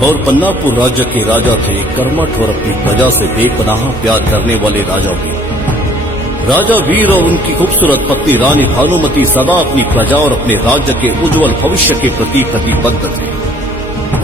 और पन्नापुर राज्य के राजा थे कर्मठ और अपनी प्रजा से बेपनाह प्यार करने वाले राजा वीर। राजा वीर और उनकी खूबसूरत पत्नी रानी भानुमति सदा अपनी प्रजा और अपने राज्य के उज्जवल भविष्य के प्रति प्रतिबद्ध थे।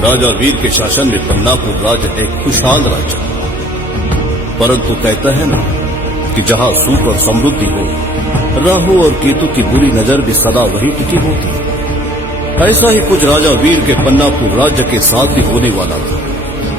राजा वीर के शासन में पन्नापुर राज्य एक खुशहाल राज्य, परंतु कहता है ना कि जहां सुख और समृद्धि हो, राहु और केतु की बुरी नजर भी सदा वही टिकी होती है। ऐसा ही कुछ राजा वीर के पन्नापुर राज्य के साथ भी होने वाला था।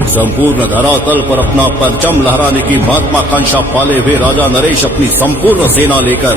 संपूर्ण धरातल पर अपना परचम लहराने की महत्वाकांक्षा पाले हुए राजा नरेश अपनी संपूर्ण सेना लेकर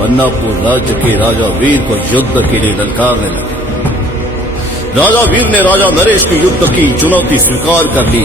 पन्नापुर राज्य के राजा वीर को युद्ध के लिए ललकारने लगे। राजा वीर ने राजा नरेश की युद्ध की चुनौती स्वीकार कर ली।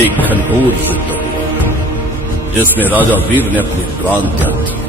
एक घनघोर युद्ध हुआ जिसमें राजा वीर ने अपने प्राण त्याग दिए।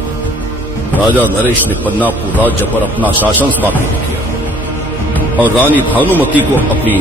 राजा नरेश ने पन्नापुर राज्य पर अपना शासन स्थापित किया और रानी भानुमति को अपनी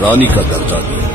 रानी का दर्जा दिया,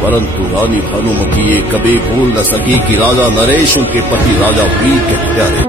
परंतु रानी भानुमति ये कभी भूल न सकी कि राजा नरेश उनके पति राजा वीर के प्यारे।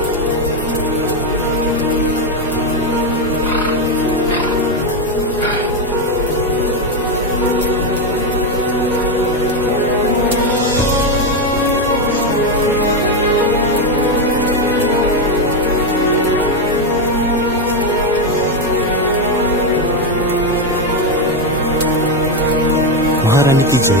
महारानी की जय।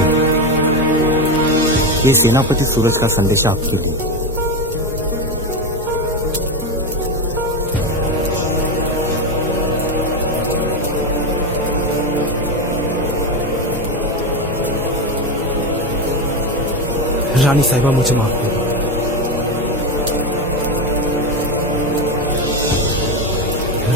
ये सेनापति सूरज का संदेश आपके लिए। रानी साहिबा मुझे माफ कर दो।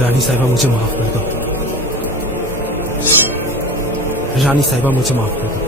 रानी साहिबा मुझे माफ कर दो। रानी साहिबा मुझे माफ कर दो।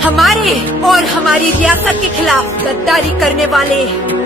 हमारे और हमारी रियासत के खिलाफ गद्दारी करने वाले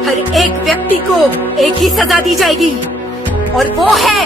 हर एक व्यक्ति को एक ही सजा दी जाएगी और वो है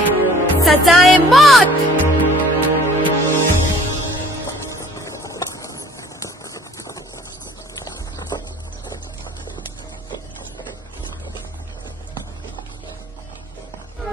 सजाए मौत।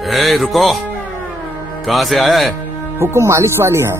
ए, रुको। कहाँ से आया है? हुकुम मालिश वाली है।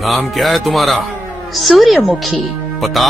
नाम क्या है तुम्हारा? सूर्यमुखी। पता?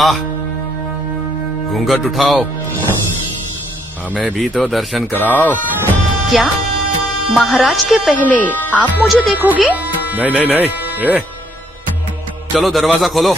घूंघट उठाओ, हमें भी तो दर्शन कराओ। क्या महाराज के पहले आप मुझे देखोगे? नहीं नहीं नहीं, ए, चलो दरवाजा खोलो।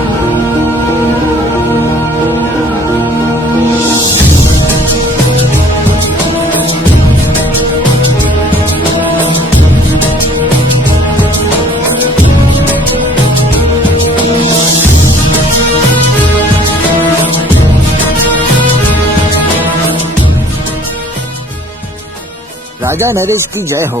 राजा नरेश की जय हो।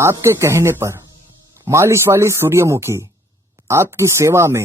आपके कहने पर मालिश वाली सूर्यमुखी आपकी सेवा में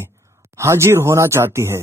हाजिर होना चाहती है।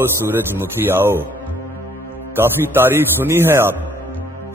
आओ सूरजमुखी आओ। काफी तारीफ सुनी है आप।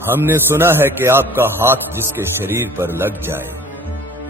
हमने सुना है कि आपका हाथ जिसके शरीर पर लग जाए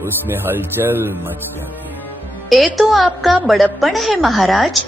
उसमें हलचल मच जाती है। ये तो आपका बड़प्पन है महाराज।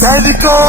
सैनिकों,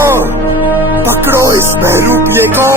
पकड़ो इस बहरूपिये को।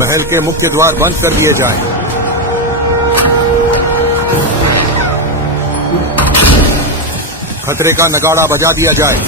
महल के मुख्य द्वार बंद कर दिए जाएं। खतरे का नगाड़ा बजा दिया जाए।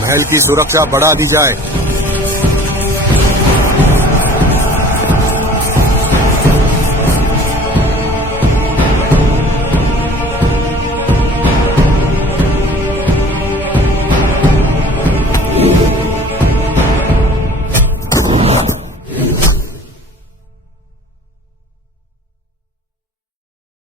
महल की सुरक्षा बढ़ा दी जाए।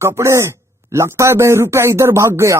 कपड़े, लगता है बहरूपिया इधर भाग गया।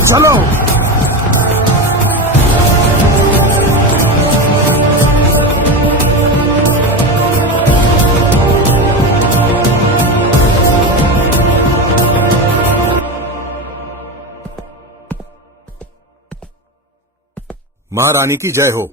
चलो। महारानी की जय हो।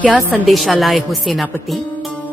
क्या संदेशा लाए हो सेनापति?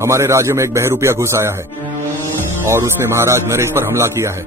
हमारे राज्य में एक बहरूपिया घुस आया है और उसने महाराज नरेश पर हमला किया है।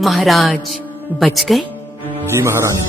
महाराज बच गए? जी महारानी,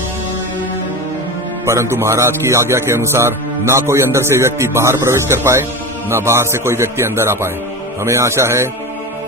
परंतु महाराज की आज्ञा के अनुसार ना कोई अंदर से व्यक्ति बाहर प्रवेश कर पाए, ना बाहर से कोई व्यक्ति अंदर आ पाए। हमें आशा है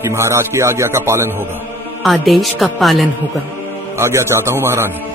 कि महाराज की आज्ञा का पालन होगा। आदेश का पालन होगा। आज्ञा चाहता हूँ महारानी।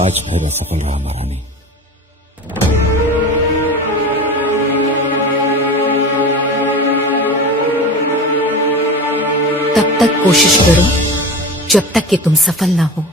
आज भर सफल रहा महारानी। तब तक कोशिश करो जब तक कि तुम सफल ना हो।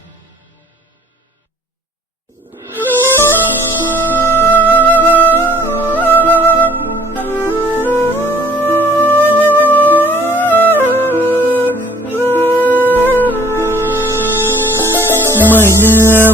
मन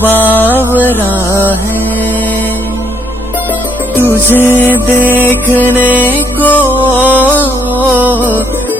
बावरा है तुझे देखने को,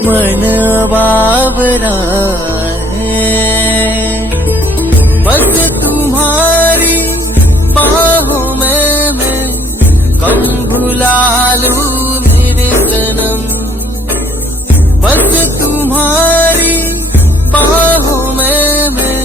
मन बावरा है बस तुम्हारी बाहों में मैं कम भुला लूं मेरे सनम। बस तुम्हारी बाहों में मैं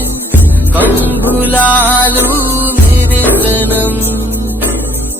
कम भुला लूं मेरे सनम।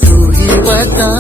तू ही बता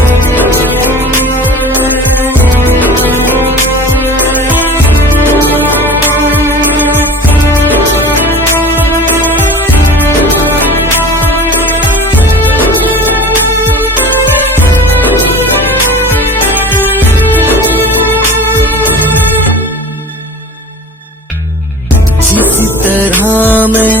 किस तरह मैं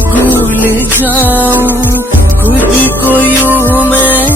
भूल जाऊं खुद को यूं मैं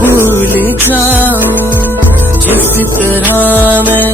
भूल जाऊं जिस तरह मैं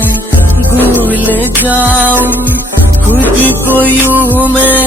भूल जाऊं खुद को यूं मैं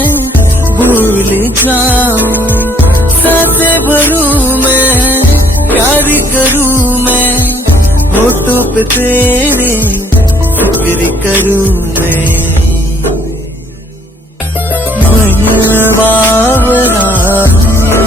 भूल जाऊं सांसें भरूं मैं प्यार करूं मैं होठों पे तेरे फिक्र करूं मैं मन बावरा है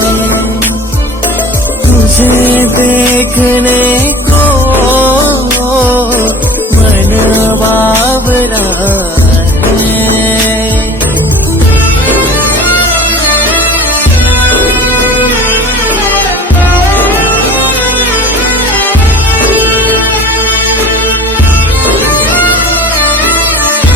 तुझे देखने को मन बावरा है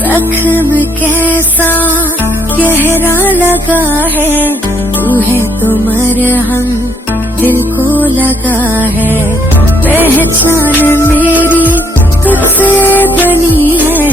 जख्म कैसा गहरा लगा है तू है तो मरहम दिल को लगा है पहचान मेरी तुझसे बनी है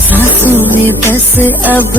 सांसों में बस अब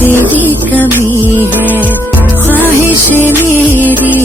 तेरी कमी है ख्वाहिश मेरी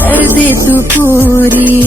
कर दे तू पूरी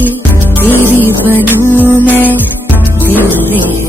तेरी बनूं मैं दिल में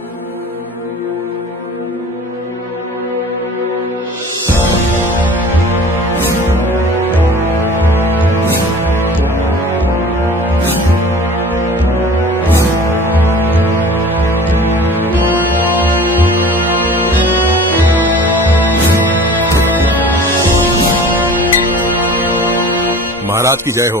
महाराज की जय हो।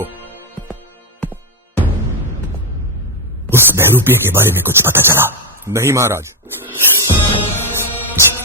उस बहरूपिया के बारे में कुछ पता चला? नहीं महाराज।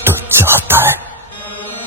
तो चाहता है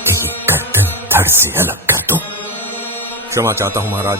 कि ये गर्दन धड़ से अलग कर दूं। क्षमा चाहता हूं महाराज,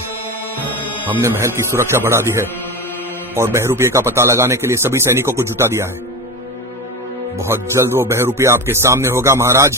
हमने महल की सुरक्षा बढ़ा दी है और बहरूपिया का पता लगाने के लिए सभी सैनिकों को जुटा दिया है। बहुत जल्द वो बहरूपिया आपके सामने होगा महाराज।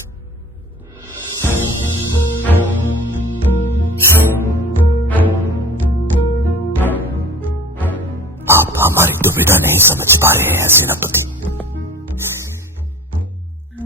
आप हमारी दुविधा नहीं समझ पा रहे हैं सेनापति,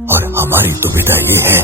और हमारी दुविधा ये है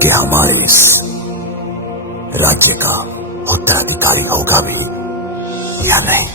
कि हमारे इस राज्य का उत्तराधिकारी होगा भी या नहीं।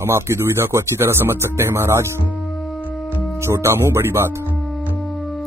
हम आपकी दुविधा को अच्छी तरह समझ सकते हैं महाराज। छोटा मुंह बड़ी बात।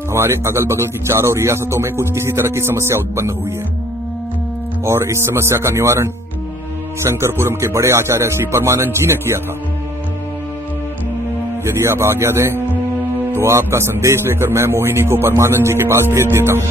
हमारे अगल बगल की चारों रियासतों में कुछ इसी तरह की समस्या उत्पन्न हुई है और इस समस्या का निवारण शंकरपुरम के बड़े आचार्य श्री परमानंद जी ने किया था। यदि आप आज्ञा दें तो आपका संदेश लेकर मैं मोहिनी को परमानंद जी के पास भेज देता हूं।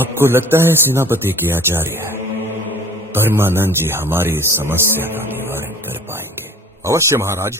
आपको लगता है सेनापति के आचार्य परमानंद जी हमारी समस्या का निवारण कर पाएंगे? अवश्य महाराज।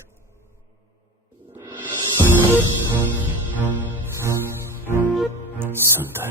सुंदर,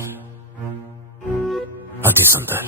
अति सुंदर।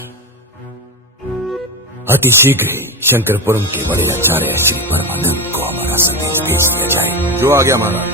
अति शीघ्र ही शंकरपुरम के बड़े आचार्य श्री परमानंद को हमारा संदेश भेज दिया जाए। जो आ गया महाराज।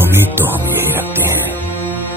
उम्मीद तो हम यही रखते हैं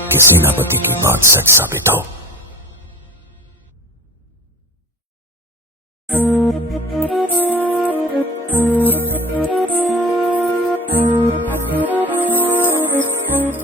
कि सेनापति की बात सच साबित हो।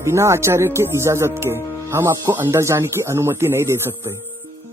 बिना आचार्य की इजाजत के हम आपको अंदर जाने की अनुमति नहीं दे सकते।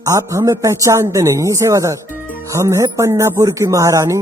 आप हमें पहचानते नहीं सेवादार। हम है पन्नापुर की महारानी,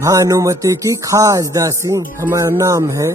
भानुमति की खास दासी। हमारा नाम है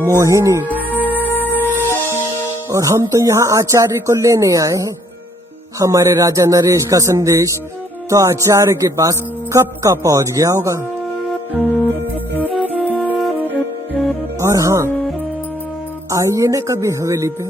मोहिनी और हम तो यहाँ आचार्य को लेने आए हैं। हमारे राजा नरेश का संदेश तो आचार्य के पास कब का पहुँच गया होगा। और हाँ, आइए ना कभी हवेली पे।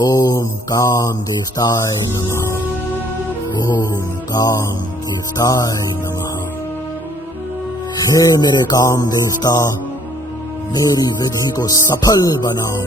ओम काम देवताय नमः। ओम काम देवताय नमः। हे मेरे काम देवता, मेरी विधि को सफल बनाओ।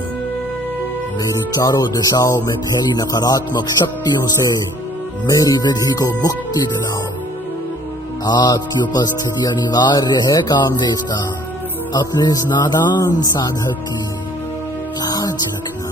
मेरी चारों दिशाओं में फैली नकारात्मक शक्तियों से मेरी विधि को मुक्ति दिलाओ। आपकी उपस्थिति अनिवार्य है काम देवता। अपने इस नादान साधक की लाज रखना।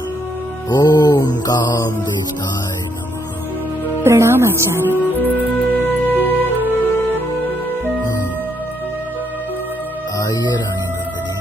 ओम काम देवताय नमः। प्रणाम आचार्य। आइए रानी नंदिनी,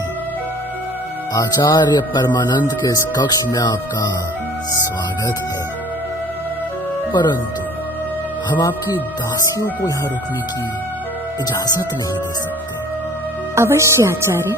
आचार्य परमानंद के इस कक्ष में आपका स्वागत है। परंतु हम आपकी दासियों को यहाँ रुकने की इजाजत नहीं दे सकते। अवश्य आचार्य।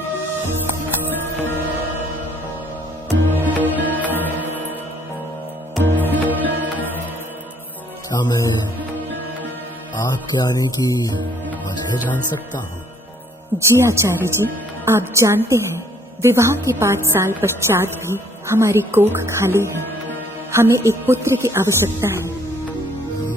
क्या मैं आपके आने की वजह जान सकता हूँ? जी आचार्य जी, आप जानते हैं विवाह के 5 साल पश्चात भी हमारी कोख खाली है। हमें एक पुत्र की आवश्यकता है,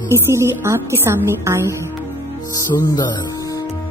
इसीलिए आपके सामने आए हैं। सुंदर,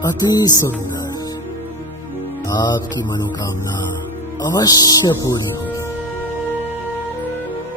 अति सुंदर। आपकी मनोकामना अवश्य पूरी होगी।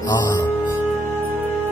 आप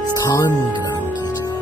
स्थान ग्रहण कीजिए।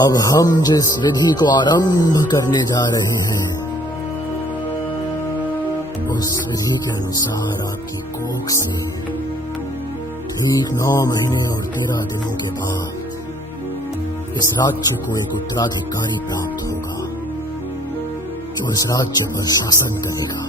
अब हम जिस विधि को आरंभ करने जा रहे हैं, उस विधि के अनुसार आपकी कोख से ठीक 9 महीने और 13 दिनों के बाद इस राज्य को एक उत्तराधिकारी प्राप्त होगा, जो इस राज्य पर शासन करेगा।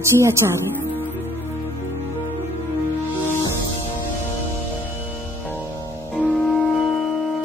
जी आचार्य।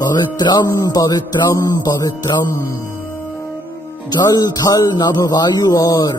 पवित्रम पवित्रम पवित्रम, जल थल नभ वायु और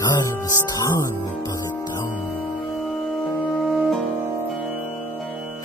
गर्भ स्थान पवित्रम।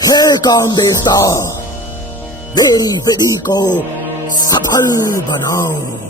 हे काम देवता, मेरी विधि को सफल बनाओ।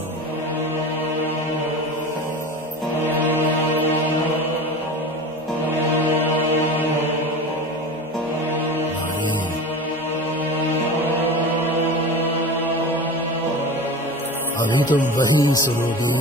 अभी तुम वही सुनोगी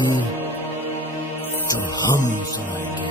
जो हम सुनाएंगे,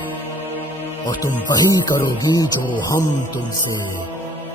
और तुम वही करोगी जो हम तुमसे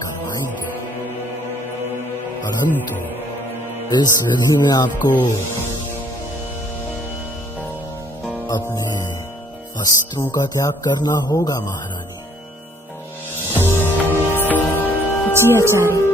करवाएंगे। परंतु इस विधि में आपको अपने वस्त्रों का त्याग करना होगा महारानी। जी आचार्य।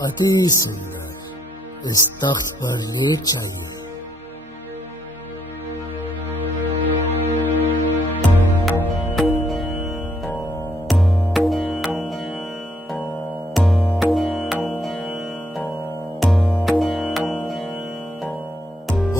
अति सुंदर, इस तख्त पर लेट जाइए।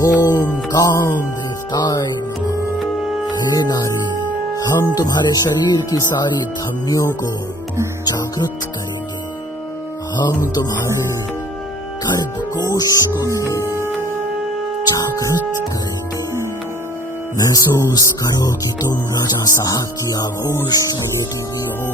ओम काम देवताय नमः। हे नारी, हम तुम्हारे शरीर की सारी धमनियों को जागृत करेंगे। हम तुम्हारे गर्भकोश को जागृत करेंगे। महसूस करो कि तुम राजा साहब की आगोश में लेटी हुई हो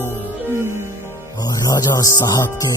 और राजा साहब के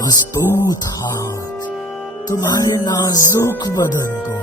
मजबूत हाथ तुम्हारे नाजुक बदन को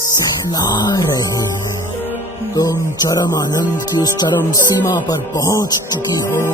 सहला रहे हैं। तुम चरम आनंद की उस चरम सीमा पर पहुंच चुकी हो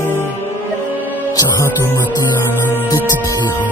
जहां तुम अति आनंदित भी हो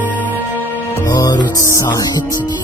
और उत्साहित भी।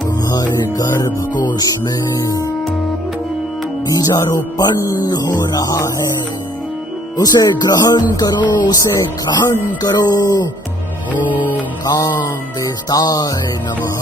तुम्हारे गर्भकोश में बीजारोपण हो रहा है। उसे ग्रहण करो, उसे ग्रहण करो। ओम काम देवताय नमः।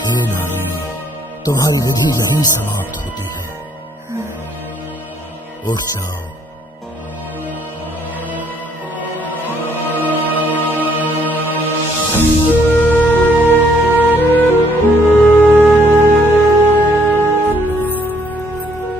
हे नारिणी, तुम्हारी विधि यही समाप्त होती है। उठ जाओ।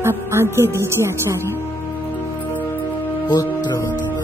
अब आज्ञा दीजिए आचार्य। पुत्रवती भव।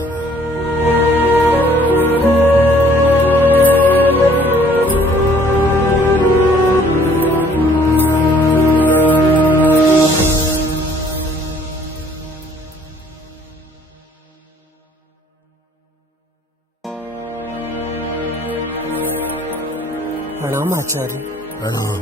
प्रणाम आचार्य। प्रणाम।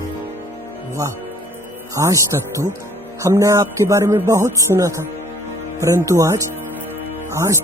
वाह, आज तक तो हमने आपके बारे में बहुत सुना था, परंतु आज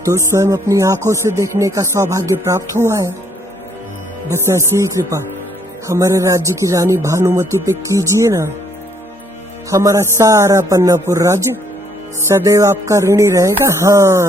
तो स्वयं अपनी आंखों से देखने का सौभाग्य प्राप्त हुआ है। बस ऐसी ही कृपा हमारे राज्य की रानी भानुमति पे कीजिए ना। हमारा सारा पन्नापुर राज्य सदैव आपका ऋणी रहेगा। हाँ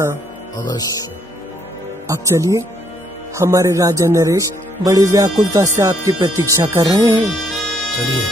अवश्य। अब चलिए, हमारे राजा नरेश बड़ी व्याकुलता से आपकी प्रतीक्षा कर रहे हैं। चलिए।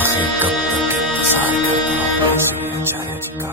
आखिर कब तक इंतजार करना होगा श्री आचार्य जी का?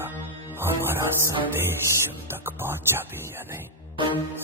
हमारा संदेश उन तक पहुंचा भी या नहीं?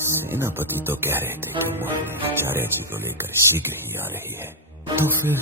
सेनापति तो कह रहे थे कि मोहिनी आचार्य जी को लेकर शीघ्र ही आ रही है, तो फिर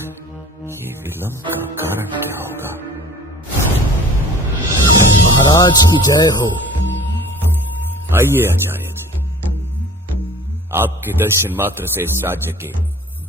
ये विलंब का कारण क्या होगा? महाराज की जय हो। आइए आचार्य जी, आपके दर्शन मात्र से इस राज्य के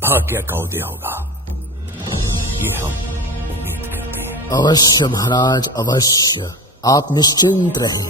भाग्य का उदय होगा, ये हम उम्मीद करते हैं। अवश्य महाराज, अवश्य। आप निश्चिंत रहें।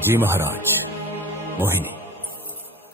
जी महाराज। मोहिनी,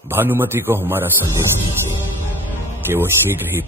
भानुमति को हमारा संदेश दीजिए कि वो शीघ्र ही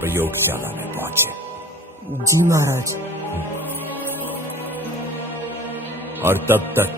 प्रयोगशाला में पहुंचे। जी महाराज। और तब तक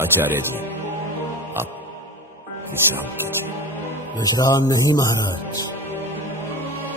आचार्य जी आप विश्राम कीजिए। विश्राम नहीं महाराज,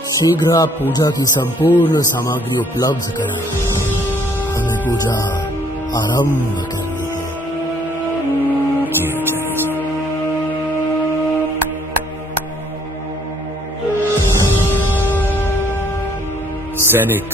शीघ्र आप पूजा की संपूर्ण सामग्री उपलब्ध कराएं। हमें पूजा आरंभ करनी है। जी आचार्य जी। सैनिक,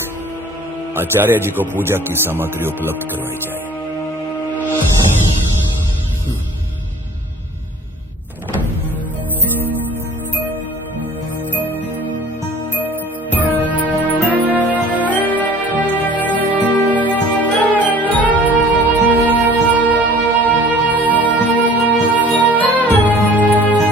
आचार्य जी को पूजा की सामग्री उपलब्ध करवाई जाए।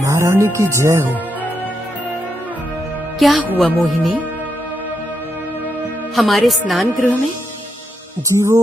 महारानी की जय हो। क्या हुआ मोहिनी? हमारे स्नान गृह में? जी वो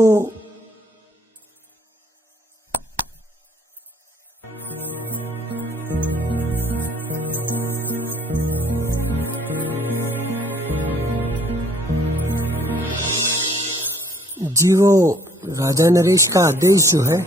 राजा नरेश का आदेश जो है।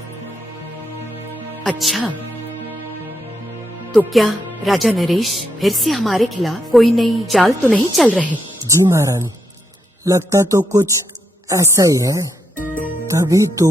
अच्छा, तो क्या राजा नरेश फिर से हमारे खिलाफ कोई नई चाल तो नहीं चल रहे? जी महारानी, लगता तो कुछ ऐसा ही है। तभी तो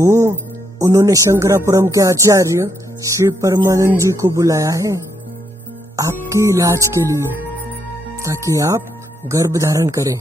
उन्होंने शंकरापुरम के आचार्य श्री परमानंद जी को बुलाया है आपके इलाज के लिए, ताकि आप गर्भ धारण करें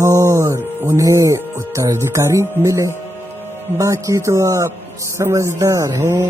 और उन्हें उत्तराधिकारी मिले। बाकी तो आप समझदार हैं।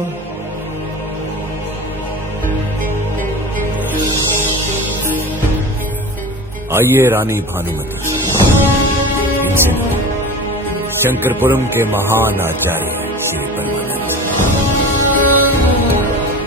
आइए रानी भानुमति, इनसे शंकरपुरम के महान आचार्य श्री परमानंद।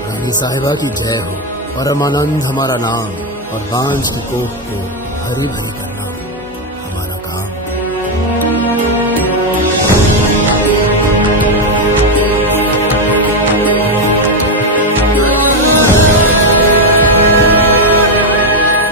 रानी साहिबा की जय हो। परमानंद हमारा नाम और बांझ की कोख को हरी भरी करना हमारा काम।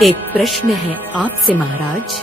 एक प्रश्न है आपसे महाराज,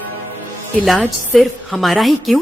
इलाज सिर्फ हमारा ही क्यों,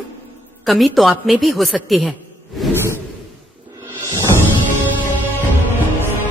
कमी तो आप में भी हो सकती है।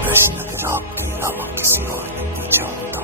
प्रश्न अगर आपके अलावा किसी और ने पूछा होता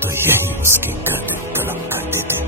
तो यही उसकी गर्दन कलम कर देते।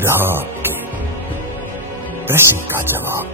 रहा आपके प्रश्न का जवाब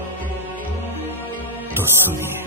तो सुनिए।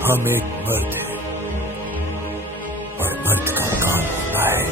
हम एक मर्द हैं और मर्द का काम होता है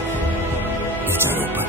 जड़ों पर,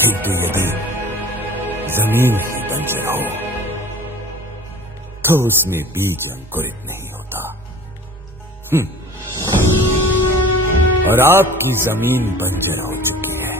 किंतु यदि जमीन ही बंजर हो तो उसमें बीज अंकुरित नहीं होता। और आपकी जमीन बंजर हो चुकी है,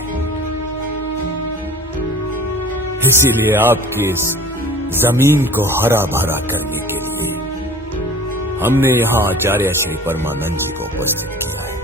इसीलिए आपकी इस जमीन को हरा भरा करने के लिए हमने यहां आचार्य श्री परमानंद जी को उपस्थित किया है,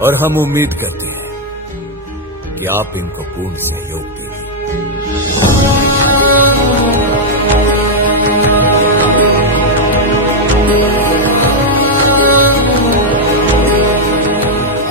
और हम उम्मीद करते हैं कि आप इनको पूर्ण सहयोग देंगे।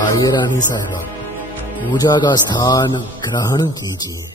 आइए रानी साहिबा, पूजा का स्थान ग्रहण कीजिए।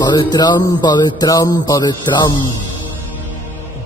पवित्रम पवित्रम पवित्रम,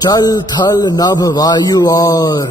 जल थल नभ वायु और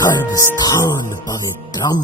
गर्भ स्थान पवित्रम।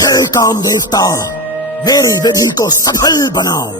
हे काम देवता, मेरी विधि को सफल बनाओ।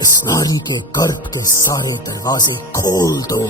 इस नारी के गर्भ के सारे दरवाजे खोल दो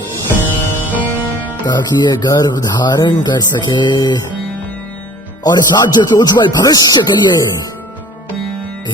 ताकि ये गर्भ धारण कर सके और इस राज्य के उज्जवल भविष्य के लिए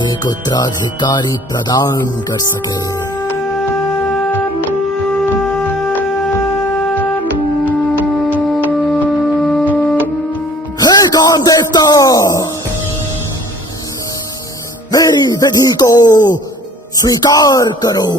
एक उत्तराधिकारी प्रदान कर सके। हे काम देवता, मेरी विधि को स्वीकार करो।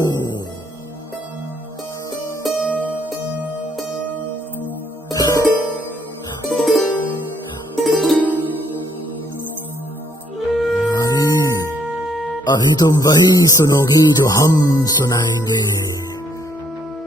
अभी तुम वही सुनोगी जो हम सुनाएंगे,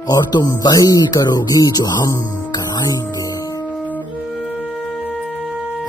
और तुम वही करोगी जो हम कराएंगे।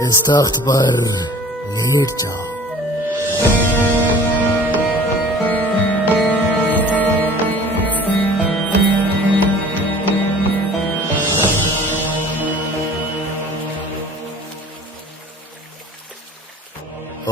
इस तख्त पर लेट जाओ।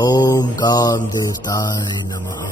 ओम काम देवताय नमः।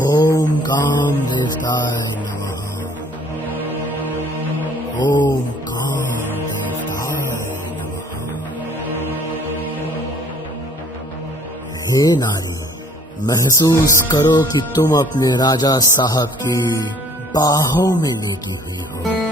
ओम काम देवताय नमः। ओम काम देवताय नमः। हे नारी, महसूस करो कि तुम अपने राजा साहब की बाहों में लेटी हुई हो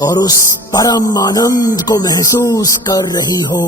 और उस परम आनंद को महसूस कर रही हो।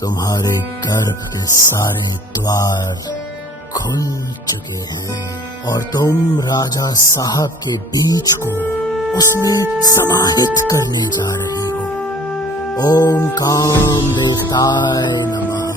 तुम्हारे गर्भ के सारे द्वार खुल चुके हैं और तुम राजा साहब के बीज को उसमें समाहित करने जा रही हो। ओम काम देवताय नमः।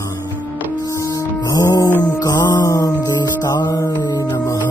ओम काम देवताय नमः।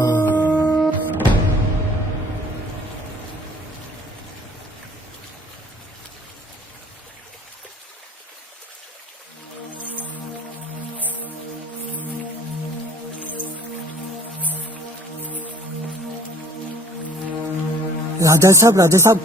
राजा साहब,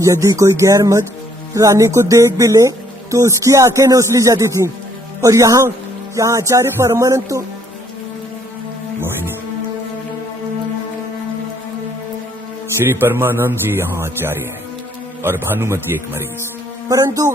यदि कोई गैर मर्द रानी को देख भी ले तो उसकी आंखें न उछली जाती थी, और यहाँ आचार्य परमानंद तो। मोहिनी, श्री परमानंद जी यहाँ आचार्य है और भानुमति एक मरीज। परंतु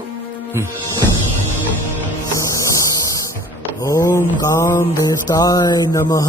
ओम काम देवताय नमः।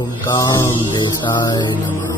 ओम काम देवताय नमः।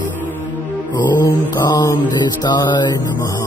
ओम काम देवताय नमः।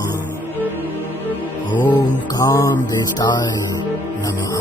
ओम काम देवताय नमः।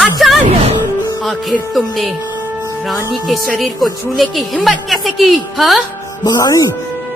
आचार्य, आखिर तुमने रानी के शरीर को छूने की हिम्मत कैसे की? हाँ? महारानी,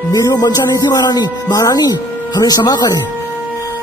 मेरी वो मंशा नहीं थी महारानी। महारानी, हमें क्षमा करें,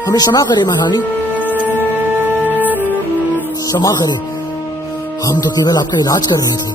हमें क्षमा करें महारानी, क्षमा करें। हम तो केवल आपका इलाज कर रहे थे।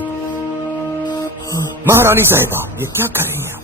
महारानी साहिबा, ये क्या कर रही हैं आप?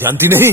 जानती नहीं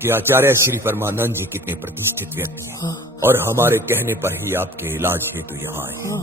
कि आचार्य श्री परमानंद जी कितने प्रतिष्ठित व्यक्ति हैं और हमारे कहने पर ही आपके इलाज हेतु यहाँ आए हैं।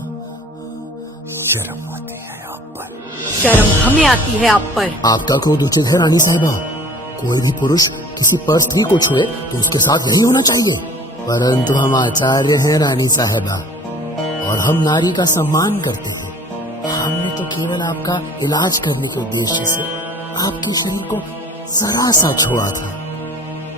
शर्म आती है आप पर। शर्म हमें आती है आप पर। आपका क्रोध उचित है रानी साहिबा। कोई भी पुरुष किसी पर स्त्री को छुए तो उसके साथ यही होना चाहिए, परंतु हम आचार्य हैं रानी साहिबा, और हम नारी का सम्मान करते हैं। हमने तो केवल आपका इलाज करने के उद्देश्य से आपके शरीर को जरा सा छुआ था।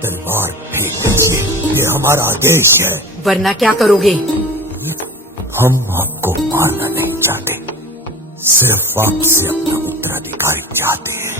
तलवार फेंक दीजिए, ये हमारा आदेश है। वरना क्या करोगे? हम आपको मारना नहीं चाहते, सिर्फ आपसे अपना उत्तराधिकारी चाहते हैं।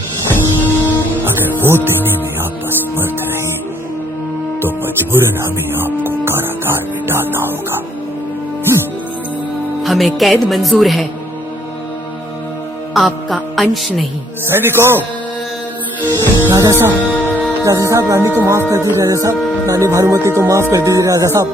अगर वो देने में आप असमर्थ रहे तो मजबूरन हमें आपको कारागार में डालना होगा। हमें कैद मंजूर है, आपका अंश नहीं। सैनिकों, राजा साहब, राजा साहब, रानी को माफ कर दीजिए। राजा साहब, रानी भानुमति को माफ कर दीजिए। राजा साहब,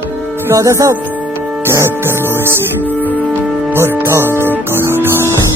राजा साहब, कैद कर लो इसे और डाल दो कारागार में।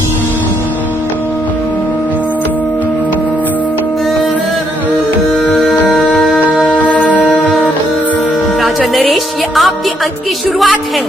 राजा नरेश, ये आपके अंत की शुरुआत है,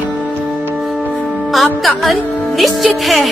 आपका अंत निश्चित है।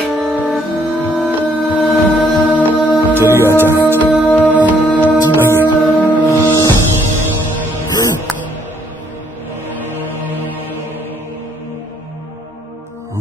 चलिए आचार्य जी, आइए।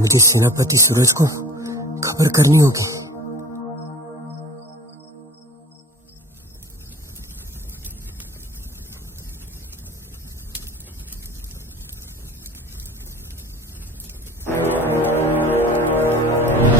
मुझे सेनापति सूरज को खबर करनी होगी।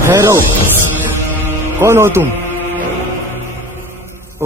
ठहरो, कौन हो तुम?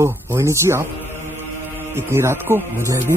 ओह मोहिनी जी, आप इतनी रात को? मुझे अभी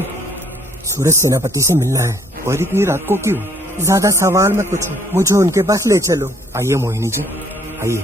सूरज सेनापति से मिलना है। और इतनी रात को क्यों? ज्यादा सवाल मत पूछो, मुझे उनके पास ले चलो। आइए मोहिनी जी, आइए।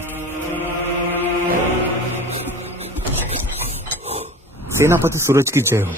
सेनापति सूरज की जय हो।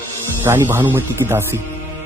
रानी भानुमति की दासी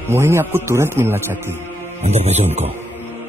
मोहिनी आपको तुरंत मिलना चाहती है। अंदर भेजो उनको।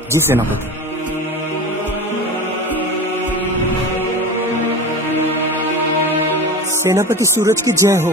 जी सेनापति। सेनापति सूरज की जय हो।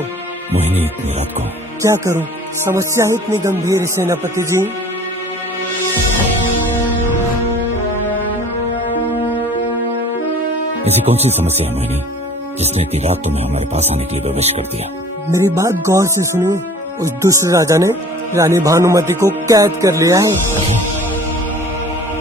मोहिनी, इतनी रात को क्या करूं, समस्या ही इतनी गंभीर है सेनापति जी। ऐसी कौन सी समस्या है मोहिनी जिसने इतनी रात तुम्हें हमारे पास आने के लिए विवश कर दिया? मेरी बात गौर से सुनिए। उस दुष्ट राजा ने रानी भानुमति को कैद कर लिया है।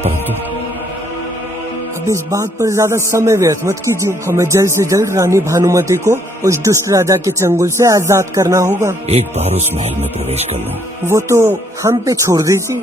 परंतु अब इस बात पर ज्यादा समय व्यर्थ मत कीजिए। हमें जल्द से जल्द रानी भानुमति को उस दुष्ट राजा के चंगुल से आजाद करना होगा। एक बार उस महल में प्रवेश कर लो। वो तो हम पे छोड़ दीजिए।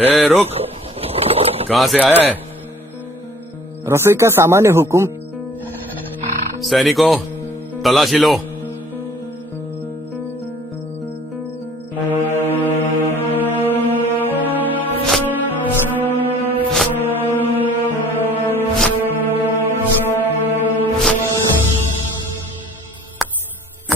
ए, रुक। कहाँ से आया है? रसोई का सामान है हुकुम। सैनिकों, तलाशी लो।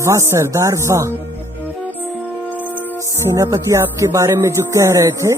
वाह सरदार वाह। सेनापति आपके बारे में जो कह रहे थे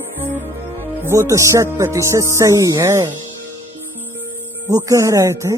वो तो 100% सही है। वो कह रहे थे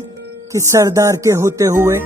कि सरदार के होते हुए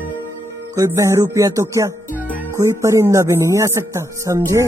कोई बहरूपिया तो क्या, कोई परिंदा भी नहीं आ सकता, समझे?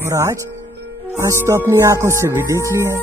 और आज तो अपनी आंखों से भी देख लिया है।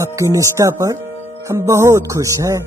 आपकी निष्ठा पर हम बहुत खुश हैं।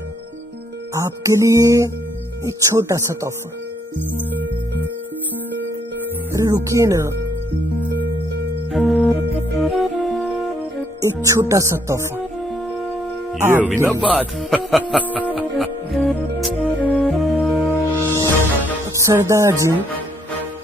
आपके लिए एक छोटा सा तोहफा। अरे रुकिए ना, एक छोटा सा तोहफा। ये हुई ना बात। सरदार जी,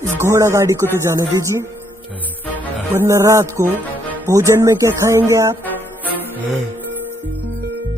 इस घोड़ा गाड़ी को तो जाने दीजिए, वरना रात को भोजन में क्या खाएंगे आप?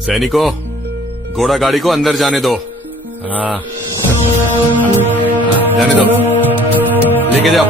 सैनिकों, घोड़ा गाड़ी को अंदर जाने दो। हाँ, जाने दो, लेके जाओ।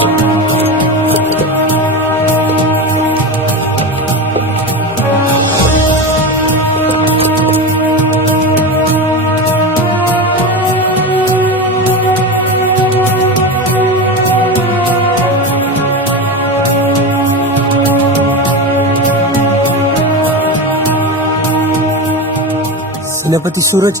सेनापति सूरज,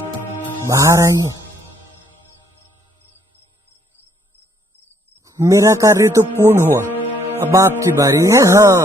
बाहर आइए। मेरा कार्य तो पूर्ण हुआ, अब आपकी बारी है। हाँ,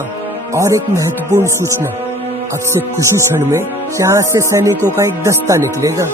और एक महत्वपूर्ण सूचना, अब से कुछ ही क्षण में यहाँ से सैनिकों का एक दस्ता निकलेगा,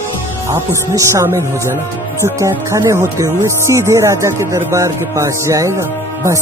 आप उसमें शामिल हो जाना, जो कैद खाने होते हुए सीधे राजा के दरबार के पास जाएगा। बस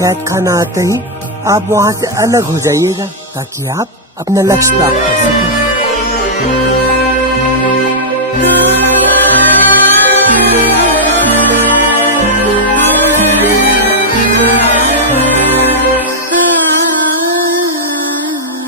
कैद खाना आते ही आप वहाँ से अलग हो जाइएगा, ताकि आप अपना लक्ष्य प्राप्त कर सकें।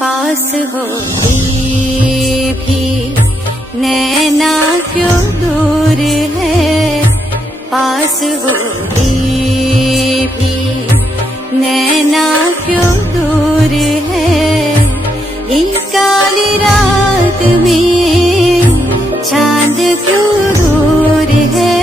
पास होके भी नैना क्यों दूर है, पास होके भी नैना क्यों दूर है, ये काली रात में चांद क्यों दूर है,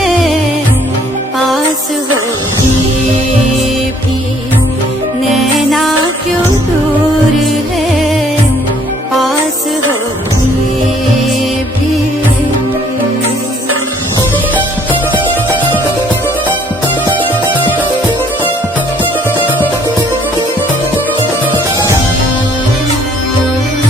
पास होके भी नैना क्यों दूर है, पास होके भी।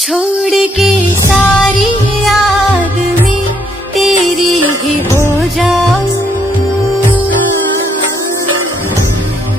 छोड़ के सारी याद में तेरी ही हो जाऊं,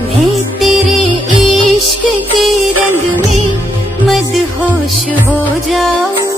मैं तेरे इश्क के रंग में मदहोश हो जाऊं,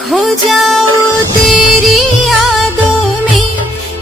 खो जाऊं तेरी यादों में,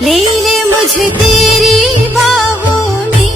ले ले मुझे तेरी बाहों में,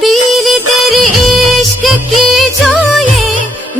पी ले तेरे इश्क की जो ये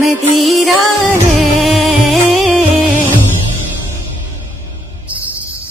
मदिरा है,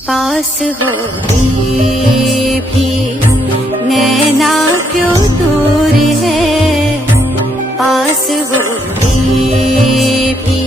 पास होके भी नैना क्यों दूर है, पास होके भी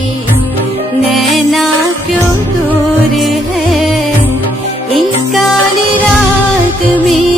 नैना क्यों दूर है, एक काली रात में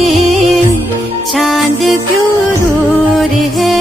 चांद क्यों दूर है,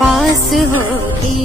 पास होके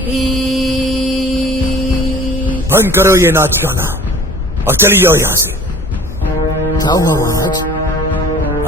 भी। बंद करो ये नाच गाना और चली जाओ यहाँ से। क्या हुआ महाराज?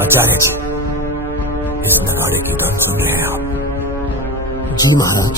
आचार्य जी, इस नगाड़े की धुन सुन रहे हैं आप? जी महाराज।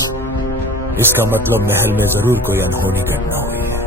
इसका मतलब महल में जरूर कोई अनहोनी घटना हुई है।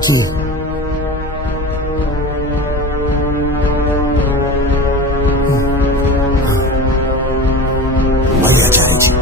जी। आइए आचार्य जी।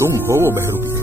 तुम हो वो बहरूपी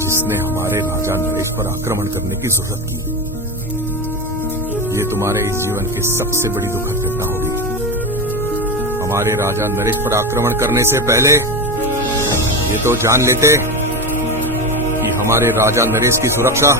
जिसने हमारे राजा नरेश पर आक्रमण करने की जरूरत की। ये तुम्हारे इस जीवन की सबसे बड़ी दुखद घटना होगी। हमारे राजा नरेश पर आक्रमण करने से पहले ये तो जान लेते कि हमारे राजा नरेश की सुरक्षा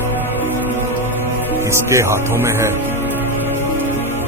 किसके हाथों में है।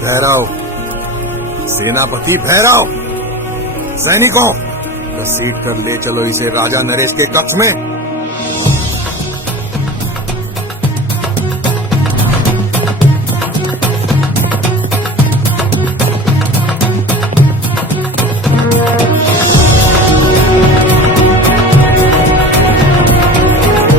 भैरव, सेनापति भैरव, सैनिकों, घसीट कर ले चलो इसे राजा नरेश के कक्ष में।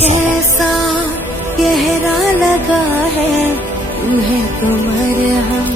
कैसा गहरा लगा है तुम्हें तुम्हारे हम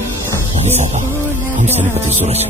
सेनापति सूरज,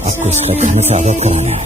आपको इस घटना से अवगत कराना है।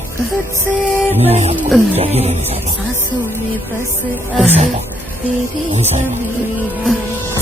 मैं आपको त्यागी रहने चाहता हूँ। सांसों में बस अब तेरी कमी है।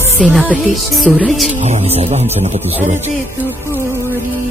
सेनापति सूरज, रानी साहिबा, हम सेनापति सूरज। तू पूरी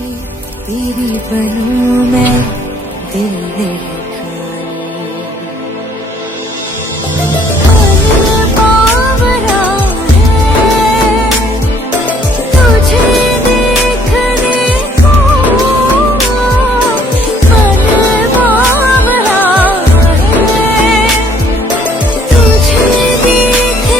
तेरी बनूं मैं दिल ने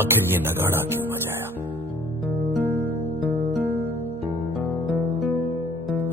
आखिर ये नगाड़ा क्यों बजाया?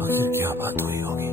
आखिर क्या बात हुई होगी?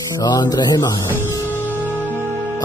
शांत रहे महाराज,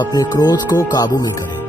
अपने क्रोध को काबू में करें।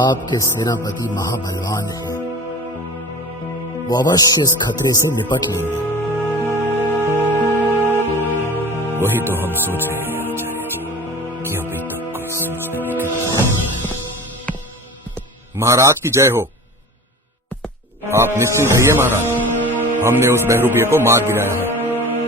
आपके सेनापति महाबलवान हैं, वो अवश्य इस खतरे से निपट लेंगे। वही तो हम सोच रहे हैं आचार्य जी कि अभी तक कोई सूचना नहीं। महाराज की जय हो। आप निश्चिंत रहिए महाराज, हमने उस बहरूपिये को मार गिराया है।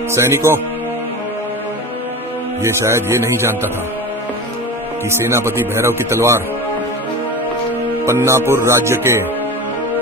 सैनिकों, ये शायद ये नहीं जानता था कि सेनापति भैरव की तलवार पन्नापुर राज्य के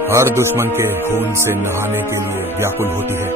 हर दुश्मन के खून से नहाने के लिए व्याकुल होती है।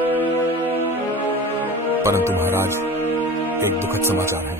परंतु महाराज, एक दुखद समाचार है।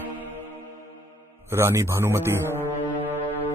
रानी भानुमति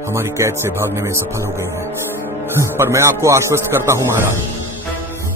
हमारी कैद से भागने में सफल हो गई है। पर मैं आपको आश्वस्त करता हूं महाराज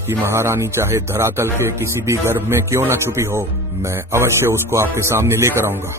कि महारानी चाहे धरातल के किसी भी गर्भ में क्यों ना छुपी हो, मैं अवश्य उसको आपके सामने लेकर आऊंगा,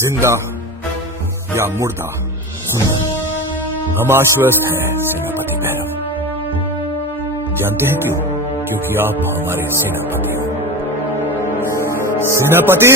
जिंदा या मुर्दा। हम आश्वस्त हैं सेनापति भैरव। जानते हैं क्यों? क्योंकि आप हमारे सेनापति हो। सेनापति,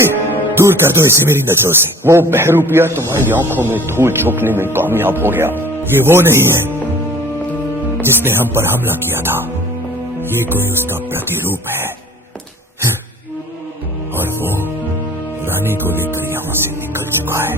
दूर कर दो इसे मेरी नजरों से। वो बहरूपिया तुम्हारी आंखों में धूल झोंकने में कामयाब हो गया। ये वो नहीं है जिसने हम पर हमला किया था, ये कोई उसका प्रतिरूप है। और वो रानी को लेकर यहां से निकल चुका है।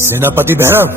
सेनापति भैरव,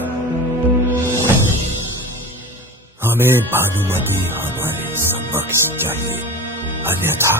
हमें भानुमति हमारे समक्ष चाहिए, अन्यथा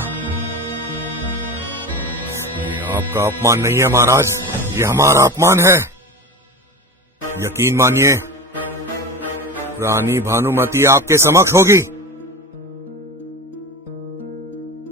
ये आपका अपमान नहीं है महाराज, ये हमारा अपमान है। यकीन मानिए, रानी भानुमति आपके समक्ष होगी।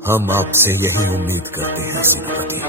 हम आपसे यही उम्मीद करते हैं सेनापति।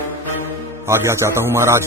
आज्ञा चाहता हूं महाराज।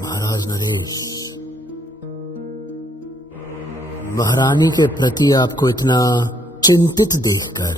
महाराज नरेश, महारानी के प्रति आपको इतना चिंतित देखकर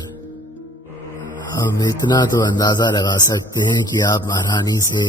हम इतना तो अंदाजा लगा सकते हैं कि आप महारानी से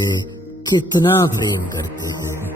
कितना प्रेम करते हैं।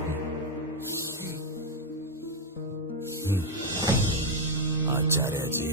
आचार्य जी,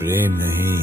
प्रेम नहीं,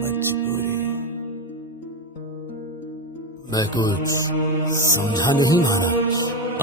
मजबूरी। मैं कुछ समझा नहीं महाराज।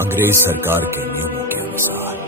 अंग्रेज सरकार के नियमों के अनुसार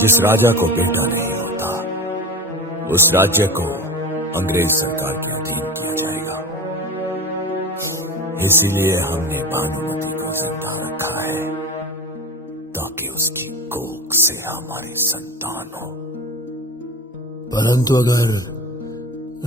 जिस राजा को बेटा नहीं होता, उस राज्य को अंग्रेज सरकार के अधीन किया जाएगा। इसीलिए हमने भानुमति को जिंदा रखा है, ताकि उसकी कोख से हमारी संतान हो। परंतु अगर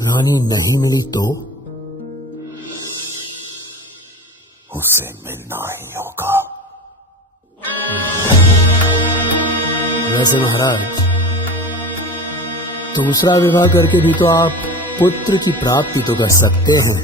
रानी नहीं मिली तो? उसे मिलना ही होगा। वैसे महाराज, दूसरा विवाह करके भी तो आप पुत्र की प्राप्ति तो कर सकते हैं।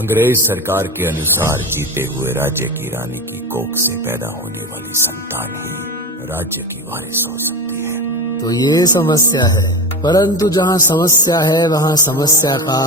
अंग्रेज सरकार के अनुसार जीते हुए राज्य की रानी की कोख से पैदा होने वाली संतान ही राज्य की वारिस हो सकती है। तो ये समस्या है, परंतु जहाँ समस्या है वहाँ समस्या का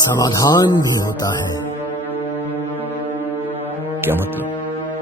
समाधान भी होता है। क्या मतलब?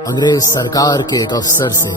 अंग्रेज सरकार के एक अफसर से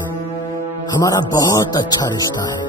हमारा बहुत अच्छा रिश्ता है।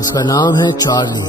उसका नाम है चार्ली,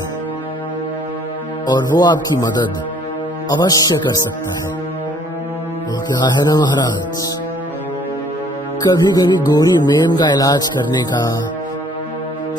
और वो आपकी मदद अवश्य कर सकता है। वो क्या है ना महाराज, कभी कभी गोरी मेम का इलाज करने का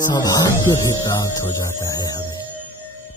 सौभाग्य भी प्राप्त हो जाता है हमें,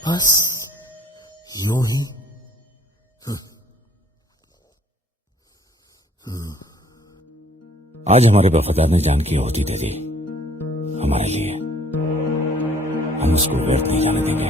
बस यूं ही। आज हमारे वफादार ने जान की आहुति दे दी हमारे लिए। हम उसको व्यर्थ नहीं जाने देंगे।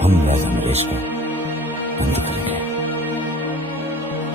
हम राजा नरेश का अंत करेंगे।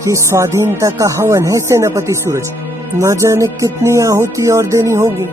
ये स्वाधीनता का हवन है सेनापति सूरज। न जाने कितनी आहुति और देनी होगी।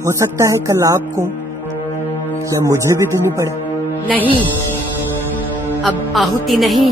हो सकता है कल आपको या मुझे भी देनी पड़े। नहीं, अब आहुति नहीं,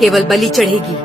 केवल बलि चढ़ेगी,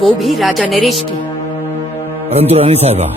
वो भी राजा नरेश की। परंतु रानी साहिबा,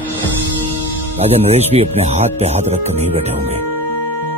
राजा नरेश भी अपने हाथ पे हाथ रखकर नहीं बैठे होंगे।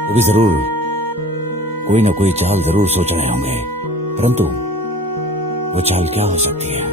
वो भी जरूर कोई न कोई चाल जरूर सोच रहे होंगे। परंतु वो चाल क्या हो सकती है?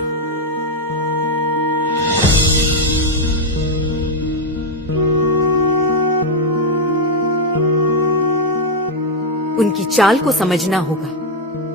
उनकी चाल को समझना होगा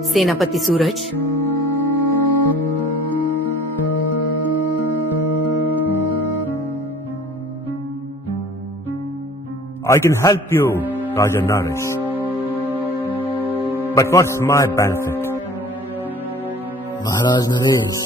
सेनापति सूरज। I can help you, Raja Naresh. But what's my benefit? Maharaj Naresh,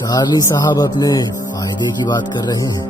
Charlie साहब अपने फायदे की बात कर रहे हैं।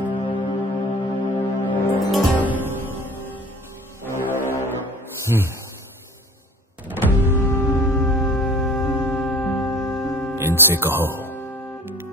इनसे कहो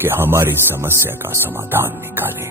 कि हमारी समस्या का समाधान निकालें,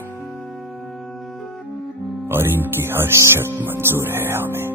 और इनकी हर शर्त मंजूर है हमें।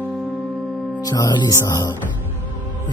चार्ली साहब,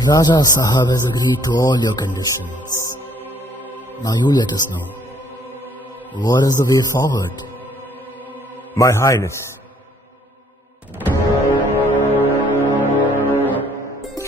राजा साहब has agreed to all your conditions. Now you let us know, what is the way forward? My Highness,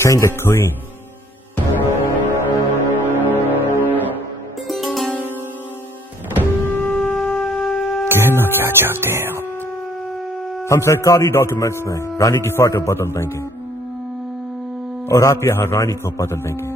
change the Queen. कहना क्या चाहते हैं आप? हम सरकारी डॉक्यूमेंट्स में रानी की फोटो बदल देंगे और आप यहां रानी को बदल देंगे।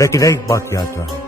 लेकिन एक बात याद रहे,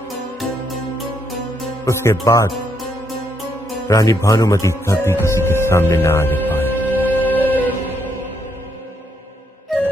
उसके बाद रानी भानुमति कभी किसी के सामने न आने पाए।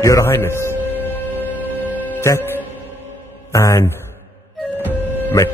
Your highness, check and met.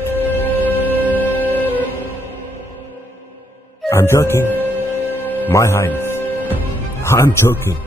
I'm joking. My Highness. I'm joking.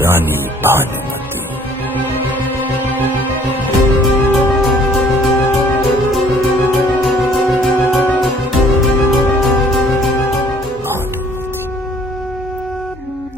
रानी भानुमती। भानुमती,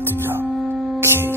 तेरा खेल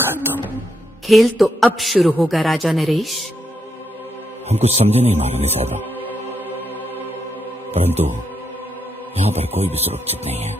खत्म। खेल तो अब शुरू होगा राजा नरेश। हम कुछ समझे नहीं महारानी साहबा, परंतु यहाँ पर कोई भी सुरक्षित नहीं है।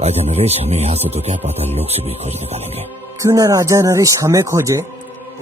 राजा नरेश हमें यहाँ से तो क्या पता लोग से भी खोज निकालेंगे। क्यों ना राजा नरेश हमें खोजे,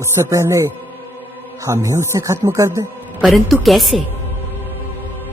उससे पहले हम ही उसे खत्म कर दें। परंतु कैसे?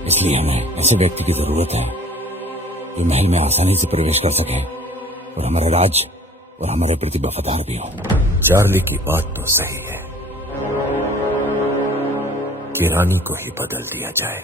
इसलिए हमें ऐसे व्यक्ति की जरूरत है जो महल में आसानी से प्रवेश कर सके और हमारा राज और हमारे प्रति वफादार भी हो। चार्ली की बात तो सही है कि रानी को ही बदल दिया जाए।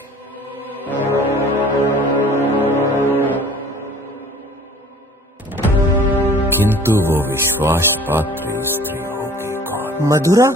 किंतु वो विश्वास पात्र स्त्री होगी कौन? मधुरा।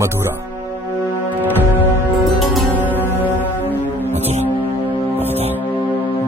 मधुरा।